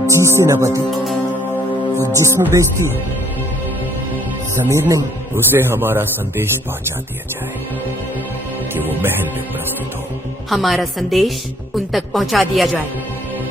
जी सेनापति, वो जिस्म बेचती है, जमीर नहीं। उसे हमारा संदेश पहुंचा दिया जाए कि वो महल में प्रस्तुत हो। हमारा संदेश उन तक पहुंचा दिया जाए।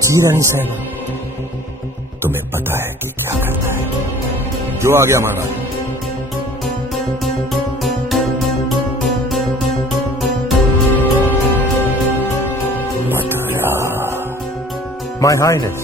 जी रानी साहिबा। तुम्हें पता है कि क्या करता है। जो आ गया महाराज। मधुरा। My Highness.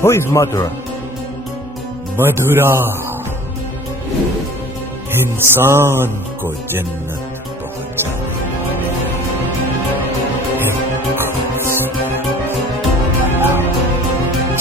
Who is Mathura? मधुरा इंसान को जन्नत पहुंचाने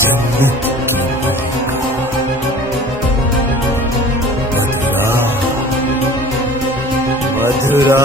जन्नत की मलिका मधुरा। मधुरा।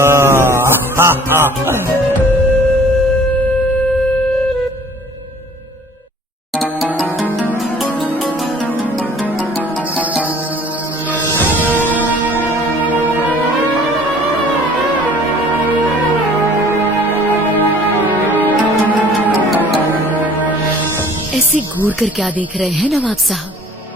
ऐसे घूर कर क्या देख रहे हैं नवाब साहब?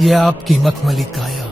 ये आपकी मखमली काया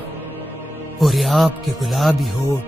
और ये आपके गुलाबी होठ,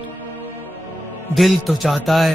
दिल तो चाहता है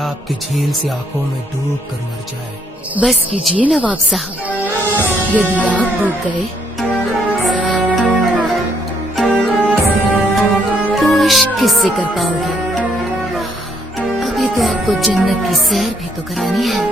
आपकी झील से आंखों में डूब कर मर जाए। बस कीजिए नवाब साहब, यदि आप डूब गए तो इश्क किससे कर पाओगे? अभी तो आपको जन्नत की सैर भी तो करानी है।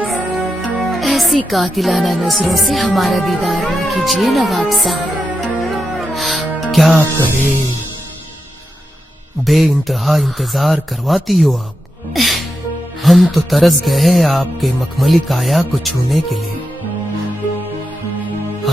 ऐसी कातिलाना नजरों से हमारा दीदार न कीजिए नवाब साहब। क्या करे, बेइंतहा इंतजार करवाती हो आप। हम तो तरस गए हैं आपके मखमली काया को छूने के लिए,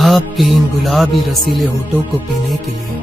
आपके इन गुलाबी रसीले होठों को पीने के लिए।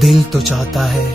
दिल तो चाहता है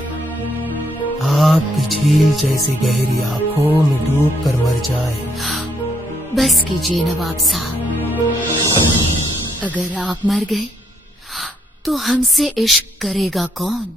आपकी झील जैसी गहरी आंखों में डूब कर मर जाए। बस कीजिए नवाब साहब, अगर आप मर गए तो हमसे इश्क करेगा कौन?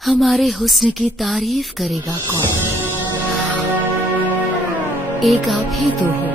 हमारे हुस्न की तारीफ करेगा कौन? एक आप ही तो हो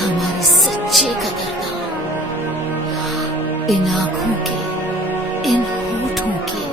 हमारे सच्चे कदरदान, इन आंखों के, इन होठों के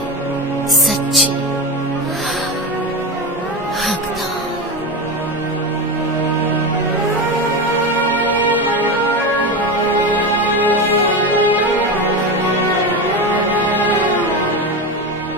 सच्चे हकदार।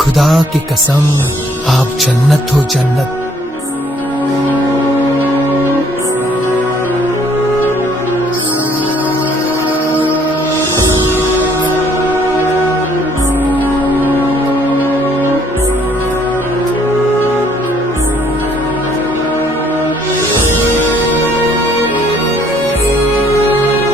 खुदा की कसम, आप जन्नत हो जन्नत।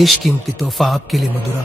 बेशकीमती तोहफा आपके लिए मधुरा।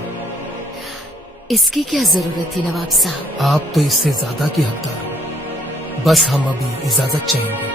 इसकी क्या जरूरत थी नवाब साहब? आप तो इससे ज्यादा की हकदार हो। बस हम अभी इजाजत चाहेंगे।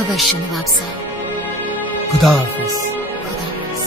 अवश्य नवाब साहब। खुदा हाफिज। खुदा हाफिज।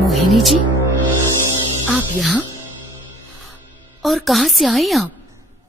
मोहिनी जी, आप यहाँ? और कहाँ से आई आप?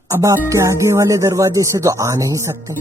अब आपके आगे वाले दरवाजे से तो आ नहीं सकते।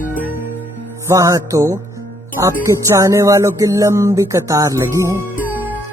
वहाँ तो आपके चाहने वालों की लंबी कतार लगी है,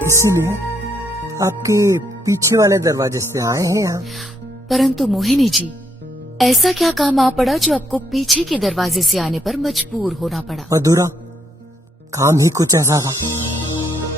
इसीलिए आपके पीछे वाले दरवाजे से आए हैं यहाँ। परंतु मोहिनी जी, ऐसा क्या काम आ पड़ा जो आपको पीछे के दरवाजे से आने पर मजबूर होना पड़ा? मधुरा, काम ही कुछ ऐसा था,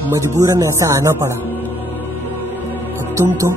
मजबूरन ऐसा आना पड़ा। अब तुम तो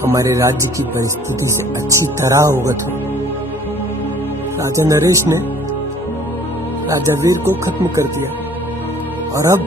हमारे राज्य की परिस्थिति से अच्छी तरह अवगत हो। राजा नरेश ने राजा वीर को खत्म कर दिया और अब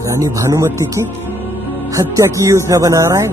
रानी भानुमति की हत्या की योजना बना रहा है।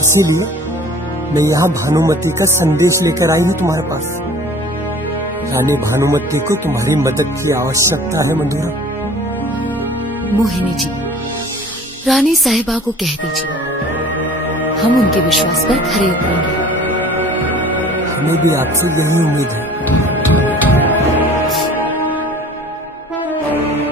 इसीलिए मैं यहाँ भानुमति का संदेश लेकर आई हूँ तुम्हारे पास। रानी भानुमति को तुम्हारी मदद की आवश्यकता है मधुरा। मोहिनी जी, रानी साहिबा को कह दीजिए, हम उनके विश्वास पर खरे उतरेंगे। हमें भी आपसे यही उम्मीद है।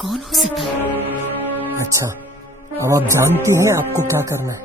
कौन हो सकता है? अच्छा, अब आप जानती हैं आपको क्या करना है।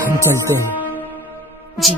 हम चलते हैं। जी।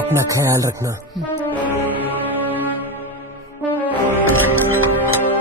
अपना ख्याल रखना।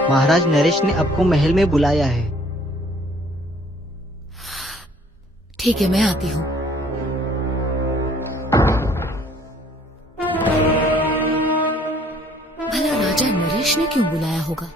महाराज नरेश ने आपको महल में बुलाया है। ठीक है, मैं आती हूँ। भला राजा नरेश ने क्यों बुलाया होगा?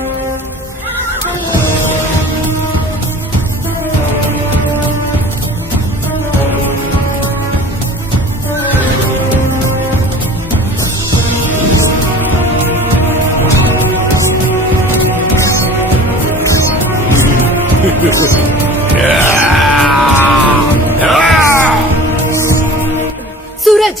सूरज,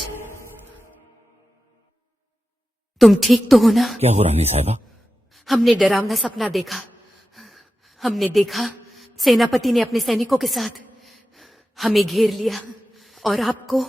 तुम ठीक तो हो ना? क्या हो रानी साहिबा? हमने डरावना सपना देखा। हमने देखा सेनापति ने अपने सैनिकों के साथ हमें घेर लिया और आपको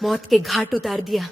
मौत के घाट उतार दिया।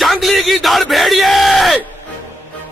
जंगली की धड़ भेड़िए,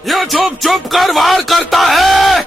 ये चुप चुप कर वार करता है।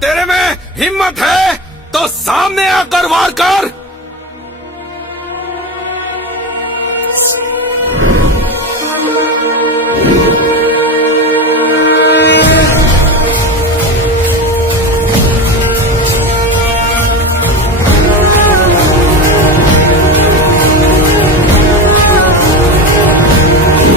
तेरे में हिम्मत है तो सामने आकर वार कर।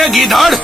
सुनिए गीधड़,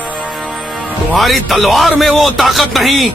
तुम्हारी तलवार में वो ताकत नहीं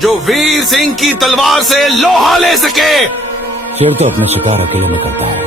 जो वीर सिंह की तलवार से लोहा ले सके। शेर तो अपने शिकार अकेले में करता है,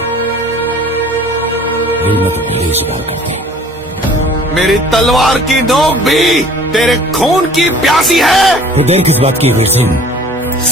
भीड़ में तो भीड़ ही शिकार करते हैं। मेरी तलवार की नोक भी तेरे खून की प्यासी है। तो देर किस बात की वीर सिंह,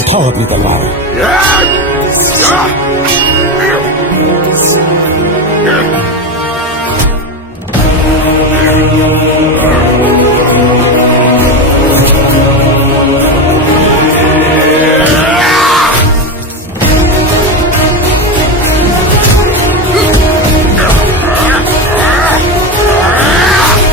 उठाओ अपनी तलवार।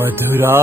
मधुरा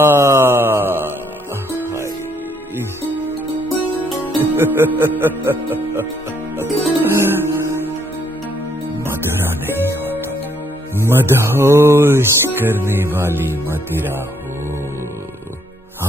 मधुरा नहीं हो तुम, मदहोश करने वाली मदिरा हो।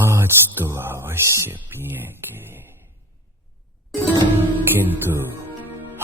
आज तो अवश्य पिएंगे, किंतु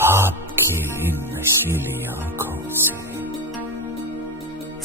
आपकी इन नशीली आंखों से।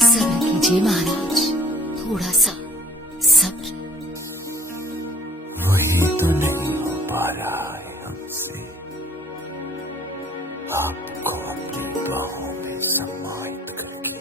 सब्र कीजिए महाराज, थोड़ा सा सब्र। वही तो नहीं हो पा रहा है हमसे। आपको अपनी बाहों में सम्मानित करके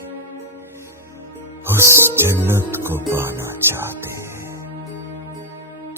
उस जन्नत को पाना चाहते हैं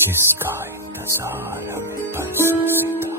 जिसका इंतजार हमें बरसों से था।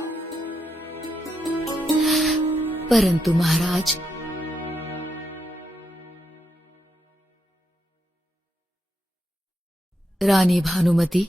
परंतु महाराज, रानी भानुमति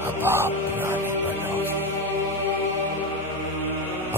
अब आप रानी बनोगी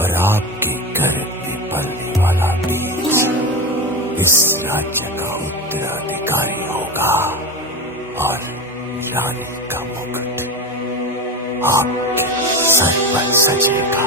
और आपके गर्भ में पलने वाला बीज इस राज्य का उत्तराधिकारी होगा और रानी का मुकुट आपके सर पर सजेगा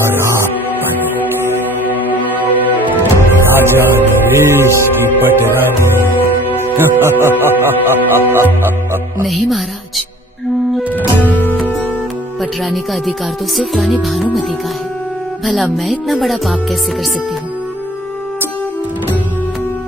और आप बनेंगे राजा नरेश की पटरानी। नहीं महाराज, पटरानी का अधिकार तो सिर्फ रानी भानुमति का है। भला मैं इतना बड़ा पाप कैसे कर सकती हूँ?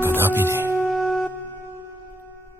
कदापि नहीं,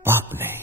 पाप नहीं,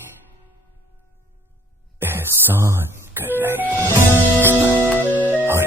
एहसान कर रही है और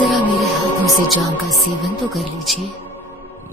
जरा मेरे हाथों से जाम का सेवन तो कर लीजिए।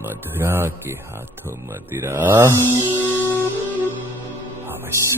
मधुरा के हाथों मदिरा अवश्य।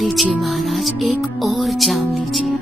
लीजिए महाराज, एक और जाम लीजिए।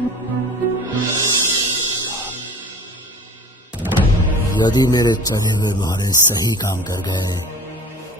यदि मेरे चले हुए मोहरे सही काम कर गए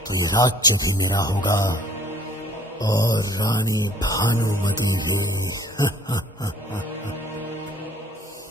तो ये राज्य भी मेरा होगा और रानी भानुमति भी।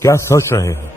क्या सोच रहे हैं?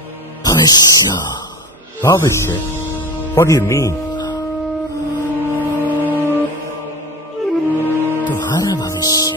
भविष्य। भविष्य? What do you mean? तुम्हारा भविष्य,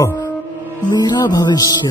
ओह, मेरा भविष्य,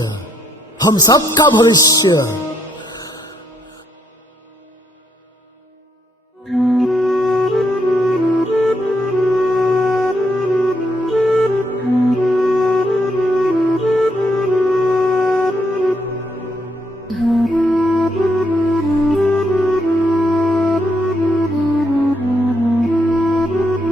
हम सबका भविष्य।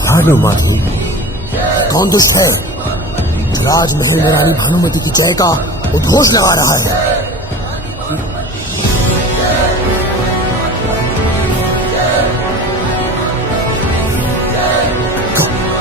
भानुमति? कौन दुष्ट है जो राजमहल में रानी भानुमति की जय का उद्घोष लगा रहा है?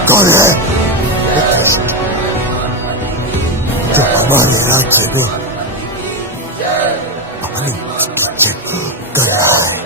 कौन है जो हमारे राज्य में अपनी जय कर रहा है?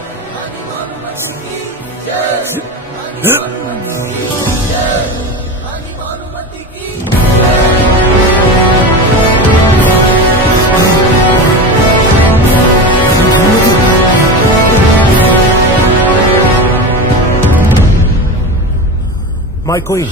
My queen,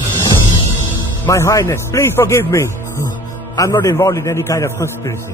my highness, please forgive me. I'm not involved in any kind of conspiracy.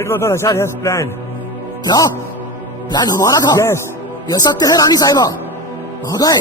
It was all Acharya's plan. क्या प्लान हमारा था? Yes. यह सत्य है रानी साहिबा। महोदय,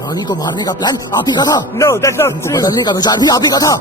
रानी को मारने का प्लान आप ही का था। No, that's not उनको true. बदलने का विचार भी आप ही का था।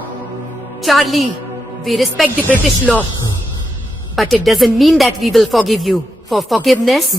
Charlie, we respect the British law, but it doesn't mean that we will forgive you. For forgiveness,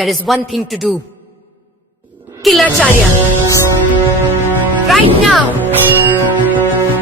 there is one thing to do. Kill Acharya. Right now.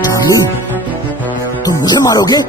Charlie, तुम मुझे मारोगे?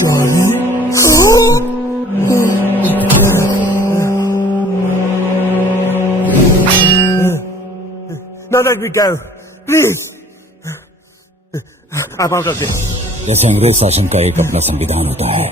Charlie, Now let me go, please. I'm out of this. जैसे अंग्रेज शासन का एक अपना संविधान होता है,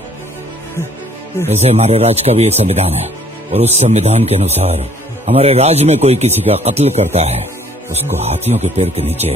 वैसे हमारे राज्य का भी एक संविधान है, और उस संविधान के अनुसार हमारे राज्य में कोई किसी का कत्ल करता है, उसको हाथियों के पैर के नीचे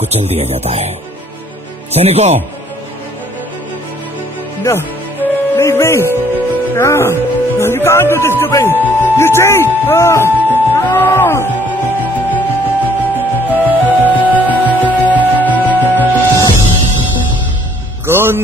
कुचल दिया जाता है। सैनिकों, No, leave me. You can't do this to me. You cheat. कौन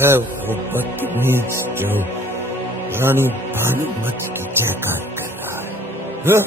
है वो बदतमीज जो रानी भानुमति की जयकार कर रहा है? हाँ?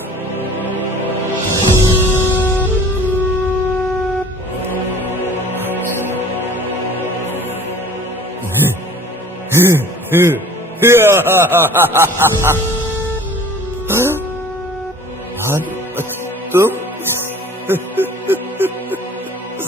भानुमति, तुम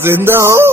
जिंदा हो?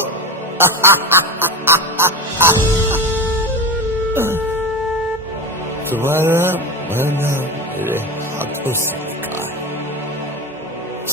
तुम्हारा मरना मेरे हाथों से लिखा है।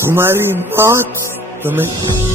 तुम्हारी मौत तुम्हें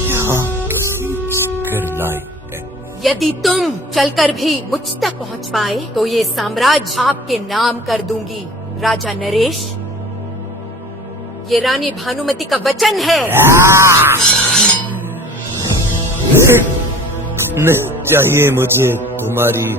यहाँ खींच कर लाई है। यदि तुम चलकर भी मुझ तक पहुंच पाए तो ये साम्राज्य आपके नाम कर दूंगी। राजा नरेश, ये रानी भानुमति का वचन है। नहीं चाहिए मुझे तुम्हारी,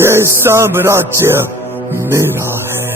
ये साम्राज्य मेरा है।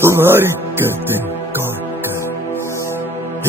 तुम्हारी गर्दन काट कर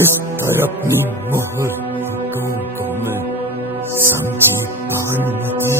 इस पर अपनी मोहर लूटूंगा मैं, समझी भानुमति?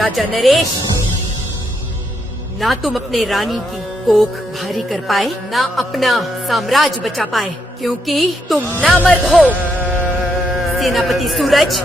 राजा नरेश, ना तुम अपने रानी की कोख भारी कर पाए, ना अपना साम्राज्य बचा पाए, क्योंकि तुम नामर्द हो। सेनापति सूरज,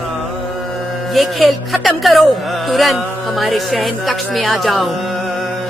ये खेल खत्म करो। तुरंत हमारे शयन कक्ष में आ जाओ,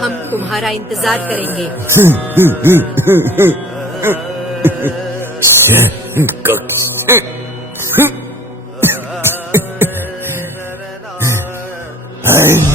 हम तुम्हारा इंतजार करेंगे।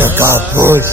नकाबपोश,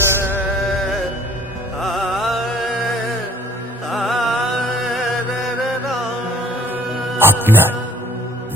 अपना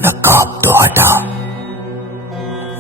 नकाब तो हटा,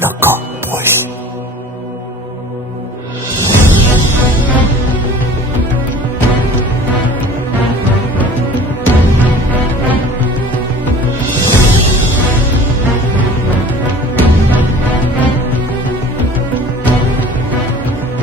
नकाबपोश।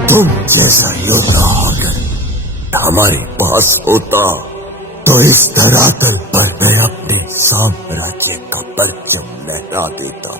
तुम जैसा योद्धा अगर हमारे पास होता तो इस धरातल पर मैं अपने साम्राज्य का परचम लहरा देता।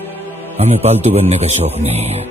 हमें पालतू बनने का शौक नहीं है,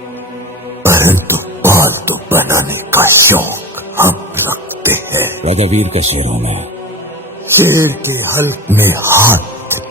परंतु पालतू बनाने का शौक हम रखते हैं। राजा वीर का शेर होना, शेर के हल्क में हाथ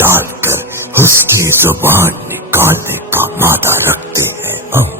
डालकर उसकी जुबान निकालने का मादा रखते हैं हम।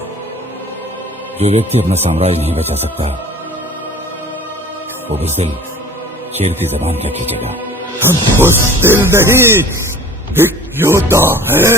जो व्यक्ति अपना साम्राज्य नहीं बचा सकता, वो बुज़दिल शेर की जबान क्या खींचेगा। हम बुज़दिल नहीं, एक योद्धा है।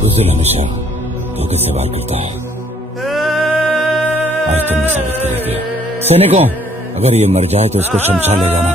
बुज़दिल हमेशा धोखे से वार करता है। आज तुमने साबित कर दिया। सैनिकों, अगर ये मर जाए तो इसको शमशान ले जाना,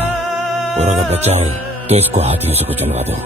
और अगर बचा है तो इसको हाथियों से कुचलवा दो।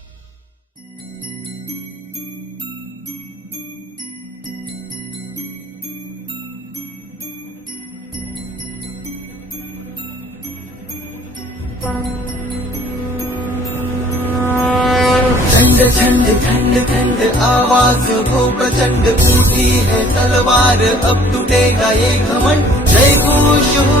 ठंड ठंड ठंड ठंड आवाज हो प्रचंड, उठी है तलवार अब टूटेगा ये घमंड। जय घोष हो,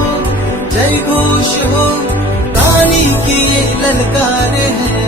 जय घोष हो, रानी की ये ललकार है,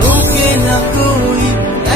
रोके न कोई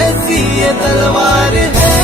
ऐसी ये तलवार है।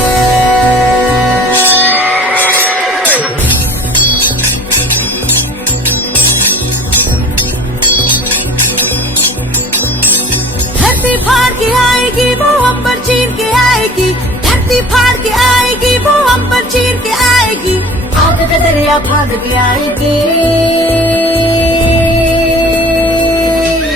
धरती फाड़ के आएगी वो अंबर चीर के आएगी, धरती फाड़ के आएगी वो अंबर चीर के आएगी, आग का दरिया भाग के आएगी।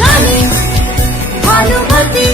रानी भानुमती,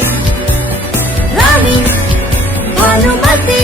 रानी भानुमती,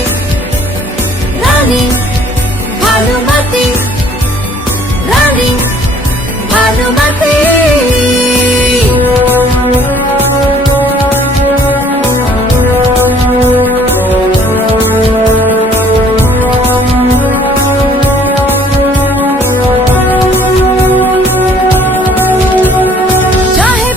रानी भानुमती, रानी भानुमती।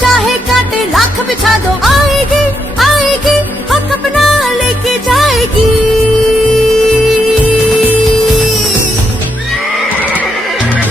चाहे कांटे लाख बिछा दो, आएगी आएगी हक अपना लेके जाएगी।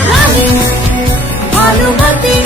रानी भानुमती,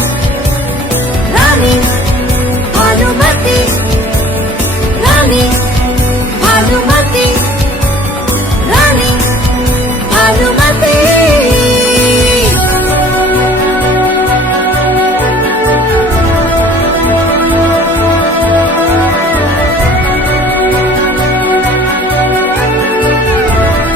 रानी भानुमती, रानी भानुमती, रानी भानुमती।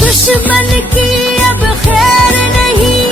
दुश्मन की अब खैर नहीं,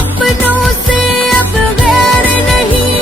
अपनों से अब गैर नहीं।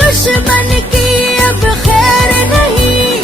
दुश्मन की अब खैर नहीं,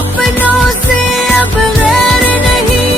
अपनों से अब गैर नहीं।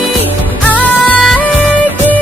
आएगी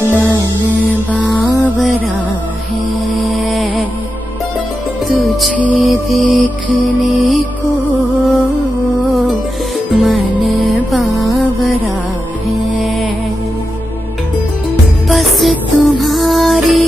मन बावरा है तुझे देखने को, मन बावरा है। बस तुम्हारी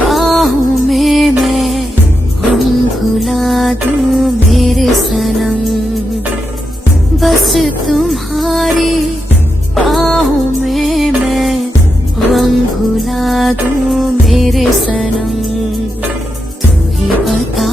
बाहों में मैं हम भुला दूं मेरे सनम। बस तुम्हारी बाहों में मैं रंग भुला दूं मेरे सनम। तू ही बता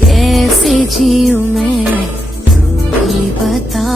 कैसे जीऊं मैं, तू ही बता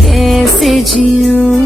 कैसे जीऊं।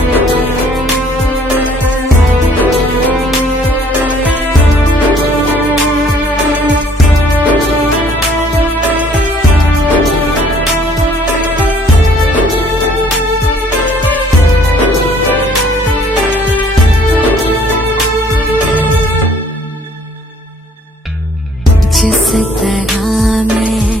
जिस तरह मैं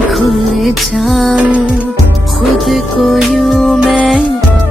भूल जाऊं खुद को यूं मैं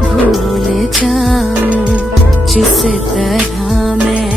भूल जाऊं। जिस तरह मैं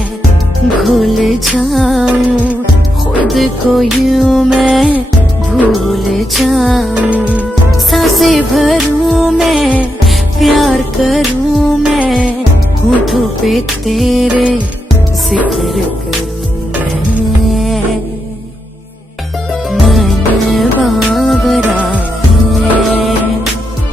भूल जाऊं खुद को यूं मैं भूल जाऊं। सांसें भरूं मैं प्यार करूं मैं, होठों पे तेरे जिक्र करूं।